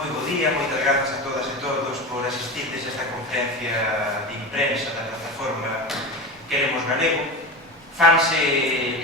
Moi bo día, moitas grazas a todas e todos por asistirdes a esta conferencia de imprensa da plataforma Queremos Galego. Fanse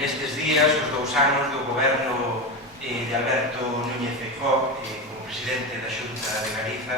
estes días os 2 anos do goberno de Alberto Núñez Feijóo como presidente da Xunta de Galiza,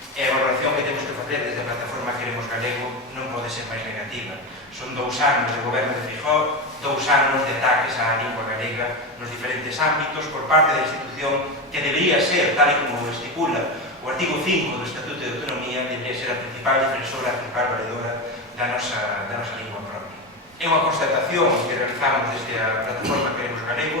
e a valoración que temos que facer desde a plataforma Queremos Galego non pode ser máis negativa. Son 2 anos de goberno de Feijóo, 2 anos de ataques á lingua galega nos diferentes ámbitos por parte da institución que debería ser, tal e como estipula o artigo 5 do Estatuto de Autonomía, debería ser a principal defensora, a principal valedora da nosa lingua propia. É unha constatación que realizamos desde a plataforma Queremos Galego,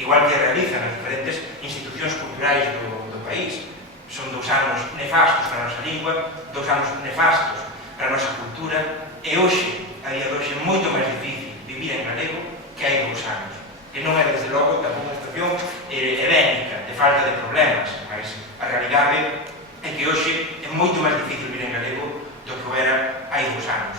igual que realizan as diferentes institucións culturais do país. Son 2 anos nefastos para a nosa lingua, 2 anos nefastos para a nosa cultura, e hoxe, a día de hoxe, é moito máis difícil vivir en galego que hai 2 anos. Que non é, desde logo, tampouco unha situación edénica, de falta de problemas, mas a realidade é que hoxe é moito máis difícil vivir en galego do que o era hai 2 anos.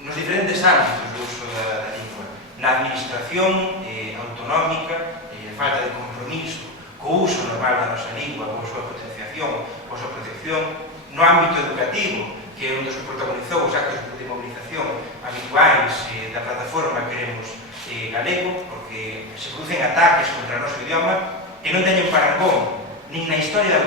Nos diferentes ámbitos do uso da lingua, na administración autonómica, falta de compromiso co uso normal da nosa lingua, coa súa potenciación, coa súa protección, no ámbito educativo, que é onde se protagonizou os actos de mobilización habituais da plataforma Queremos Galego, porque se producen ataques contra o noso idioma que non teñen parangón nin na historia da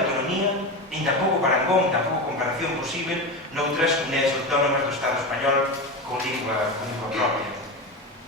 autonomía, nin tampouco parangón, tampouco comparación posible noutras comunidades autónomas do Estado español con lingua propia.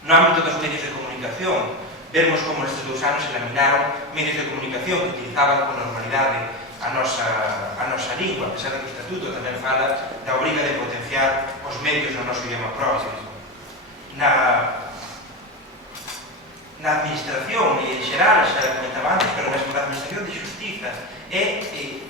No ámbito dos medios de comunicación, vemos como nestes 2 anos se laminaron medios de comunicación que utilizaban con normalidade a nosa lingua, a pesar de que o Estatuto tamén fala da obriga de potenciar os medios no noso idioma propio. Na administración, en xeral, xa comentaba antes, pero mesmo na administración de xustiza, é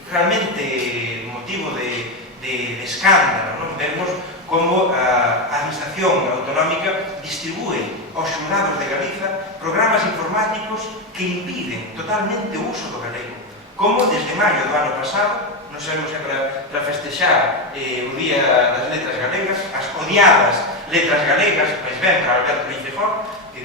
realmente motivo de escándalo, non? Vemos como a administración autonómica distribúe aos xulgados de Galiza programas informáticos que impiden totalmente o uso do galego. Como desde maio do ano pasado, non sabemos se para festexar o Día das Letras Galegas, as odiadas letras galegas, pois ben para Alberto Núñez Feijóo, que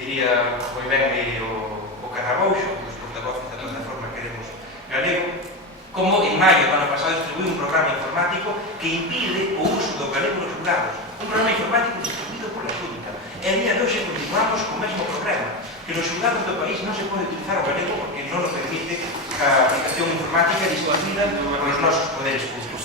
diría moi ben o Carrabouxo, os portavoces da plataforma Queremos Galego, como en maio do ano pasado distribuí un programa informático que impide o uso do galego nos xulgados. Un programa informático distribuído pola Xunta. E a día de hoxe continuamos co mesmo problema, que nos xulgados do país non se pode utilizar o galego porque non o permite a aplicación informática distribuída polos nosos poderes públicos.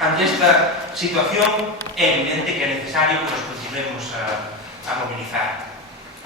Ante esta situación é evidente que é necesario que nos continuemos a mobilizar.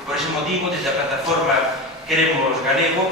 Por ese motivo, desde a plataforma Queremos Galego,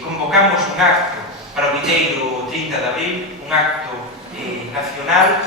convocamos un acto para o vindeiro 30 de abril, un acto nacional,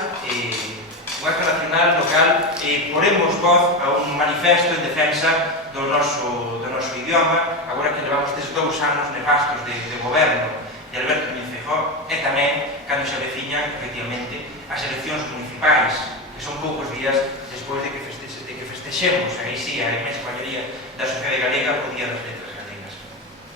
no cal poremos voz a un manifesto en defensa do noso idioma, agora que levamos estes 2 anos nefastos de goberno de Alberto Núñez Feijóo, e tamén cando se aveciñan, efectivamente, as eleccións municipais, que son poucos días despois de que festexemos, aí sí, a inmensa maioría da sociedade galega, o Día das Letras Galegas.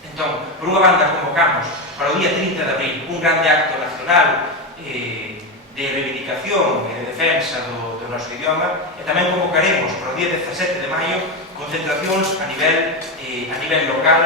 Entón, por unha banda, convocamos para o día 30 de abril un grande acto nacional de reivindicación e de defensa do noso idioma, e tamén convocaremos para o día 17 de maio concentracións a nivel local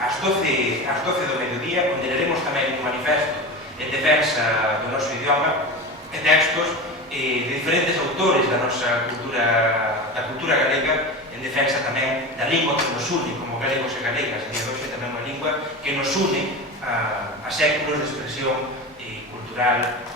ás 12 do mediodía, onde leremos tamén un manifesto en defensa do noso idioma e textos de diferentes autores da nosa cultura galega, en defensa tamén da lingua que nos une como galegos e galegas. A día de hoxe tamén unha lingua que nos une a séculos de expresión cultural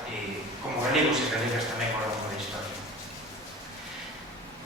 como galegos e galegas tamén ao longo da historia.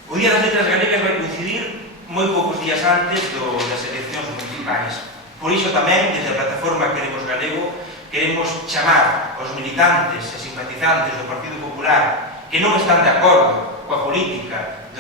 O Día das Letras Galegas vai coincidir moi poucos días antes das eleccións municipais. Por iso tamén, desde a plataforma Queremos Galego, queremos chamar aos militantes e simpatizantes do Partido Popular que non están de acordo coa política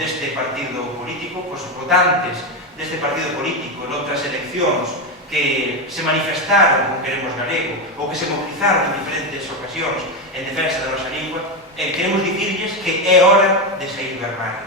deste partido político, cos votantes deste partido político noutras eleccións que se manifestaron con Queremos Galego ou que se movilizaron en diferentes ocasións en defensa da nosa lingua, e queremos dicirlles que é hora de sair do armario.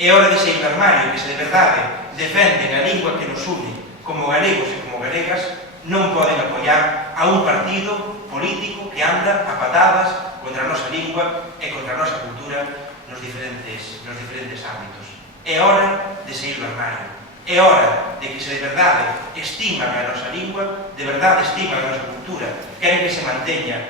É hora de sair do armario, que se de verdade defenden a lingua que nos une como galegos e como galegas, non poden apoiar a un partido político que anda a patadas contra a nosa lingua e contra a nosa cultura nos diferentes ámbitos. É hora de sair do armario. É hora de que se de verdade estiman a nosa lingua, de verdade estiman a nosa cultura, queren que se manteña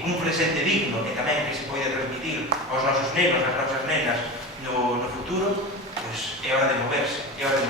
un presente digno e tamén que se poida transmitir aos nosos nenos, ás nosas nenas no futuro, pois é hora de moverse, é hora de